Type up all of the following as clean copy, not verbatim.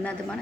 என்னதுமான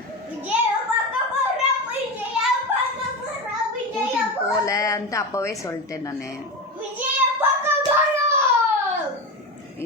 போகலன்ட்டு அப்போவே சொல்லிட்டேன் நான்.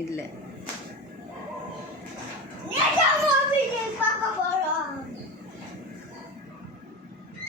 இல்லை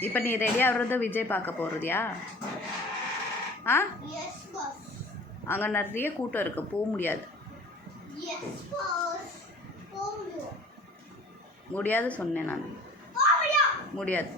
இப்போ நீ ரெடி ஆகுறது விஜய் பார்க்க போகிறதியா? ஆ, அங்கே நிறைய கூட்டம் இருக்குது, போக முடியாது. முடியாது சொன்னேன் நான், முடியாது.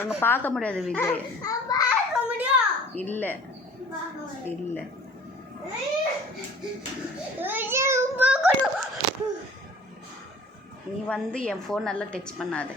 அங்கே பார்க்க முடியாது விஜய். இல்லை இல்லை, நீ வந்து என் ஃபோன் நல்லா டச் பண்ணாது.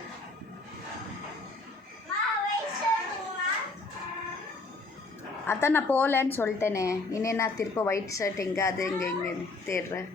அதான் நான் போகலன்னு சொல்லிட்டேனே. இன்னே நான் திருப்ப ஒயிட் ஷர்ட் எங்கே அது இங்கே இங்கே தேடுறேன்.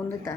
ఉందితా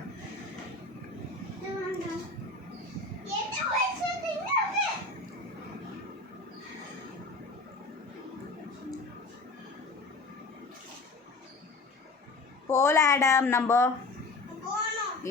போல ஆடம் நம்ம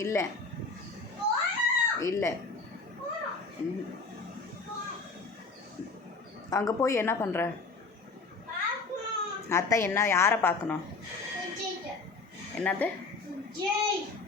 இல்லை இல்லை. அங்கே போய் என்ன பண்ணுற? அத்தை என்ன யாரை பார்க்கணும்? என்னது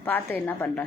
பார்த்து என்ன பண்ணுற?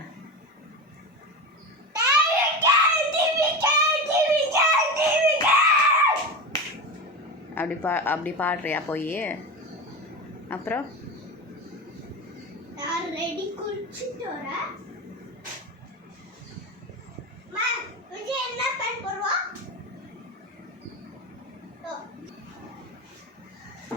அப்படி பாடுறியா போய்? அப்புறம்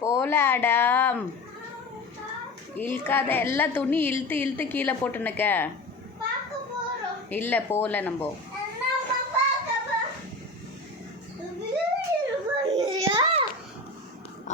போல ஆடம் இழுக்காத. எல்லா துணி இழுத்து இழுத்து கீழே போட்டுனுக்க. இல்லை போகல நம்ம.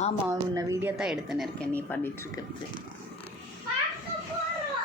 ஆமாம், உன்னை வீடியோ தான் எடுத்துன்னு இருக்கேன் நீ பண்ணிகிட்ருக்கிறது.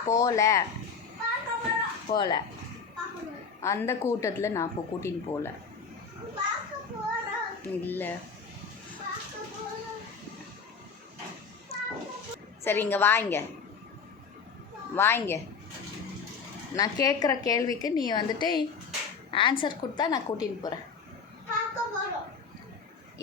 போகல போகல அந்த கூட்டத்தில் நான் இப்போ கூட்டின்னு போகல. இல்லை சரி, இங்கே வாங்க. நான் கேட்குற கேள்விக்கு நீ வந்துட்டு ஆன்சர் கொடுத்தா நான் கூட்டின்னு போகிறேன்.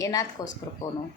என்னத்துக்கோஸ்கரம் போகணும்?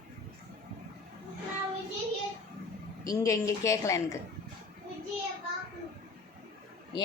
இங்கே கேட்கல எனக்கு.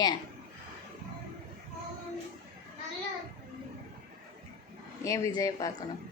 ஏன் விஜயை பார்க்கணும்?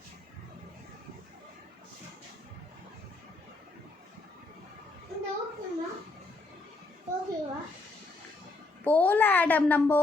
போல ஆடம் நம்ம.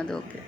அது ஓகே.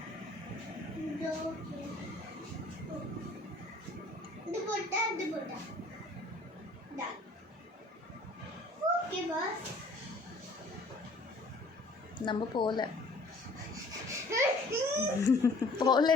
நம்ம போல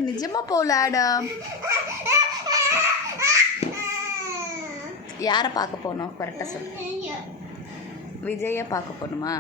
நிஜமா போல ஆடம். யாரை பார்க்க போகணும் கரெக்டாக சொல். விஜயை பார்க்க போகணுமா?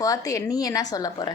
பார்த்து நீ என்ன சொல்ல போகிற?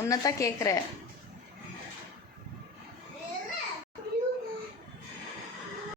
உன்னைத்தான் கேட்குற.